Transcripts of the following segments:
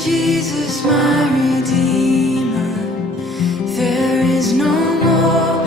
Jesus, my Redeemer. There is no more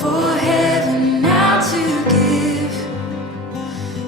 for heaven now to give.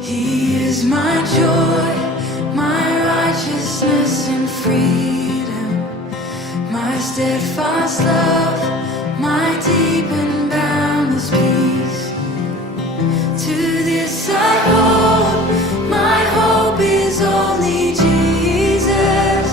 He is my joy, my righteousness and freedom, my steadfast love, my deep and boundless peace. To this I hold, my hope is only Jesus.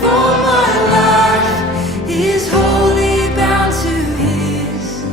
For my life is wholly bound to His.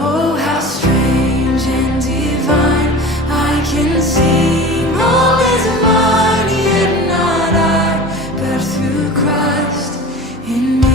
Oh, how strange and divine, I can sing all is mine, yet not I, but through Christ in me.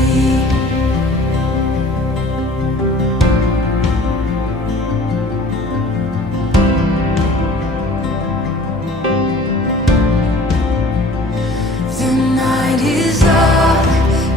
The night is dark,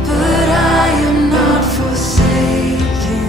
but I am not forsaken.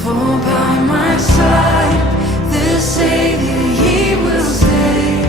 For by my side, the Savior, He will stay.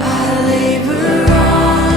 I labor on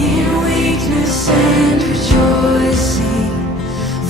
in weakness and rejoicing,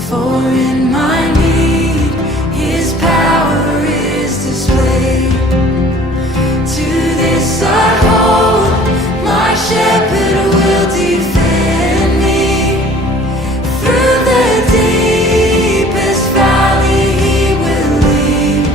for in my need, His power is displayed. To this I hold, my shepherd will defend me. Through the deepest valley He will lead.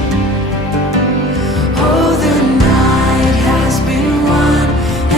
Oh, the night has been won,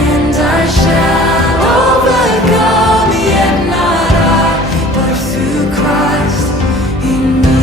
and I shall overcome, yet not I, but through Christ in me.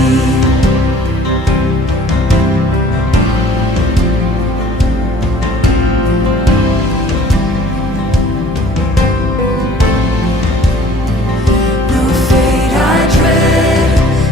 No fate I dread,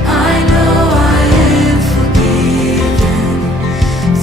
I know I am forgiven.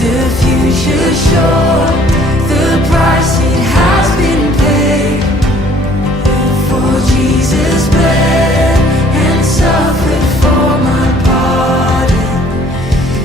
The future sure, the price it has been paid. For Jesus bled and suffered for my pardon,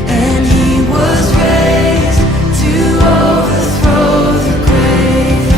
and He was raised to overthrow the grave.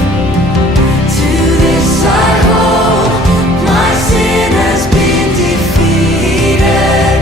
To this I hold, my sin has been defeated.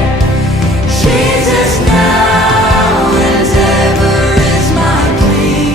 Jesus now and ever is my plea.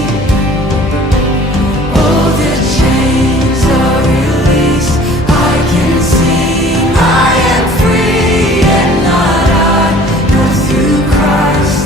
Oh, the chains are released, I can sing, I am free, and not I, but through Christ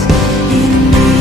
in me.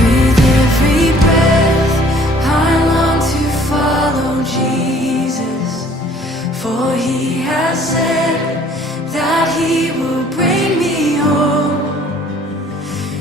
With every breath, I long to follow Jesus, for He has said that He will bring me home.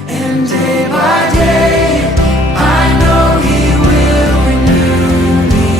And day by day, I know He will renew me,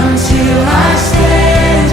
until I stand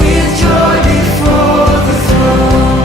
with joy before the throne.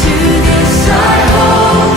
To this I hold,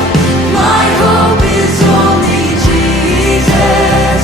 my hope is only Jesus.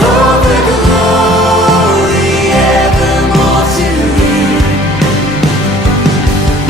Oh, the glory evermore to Him.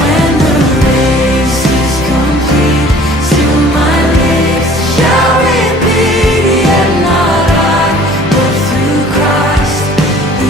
When the race is complete, still my lips shall repeat, yet not I, but through Christ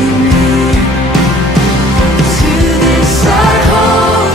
in me. To this I hold,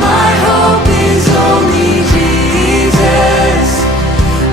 my hope is only Jesus.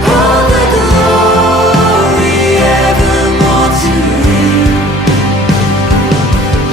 Oh, the glory evermore to Him.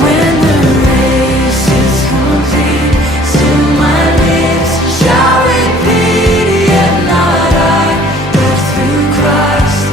When the race is complete, still my lips shall repeat, yet not I, but through Christ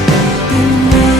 in me.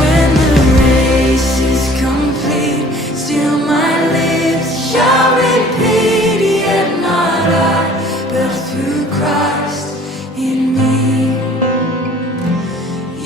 When the race is complete, still my lips shall repeat, yet not I, but through Christ in me.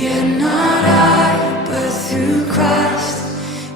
Yet not I, but through Christ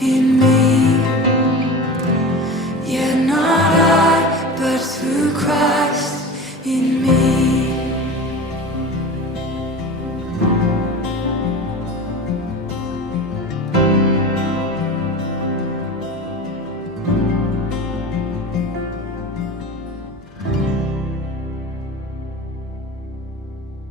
in me.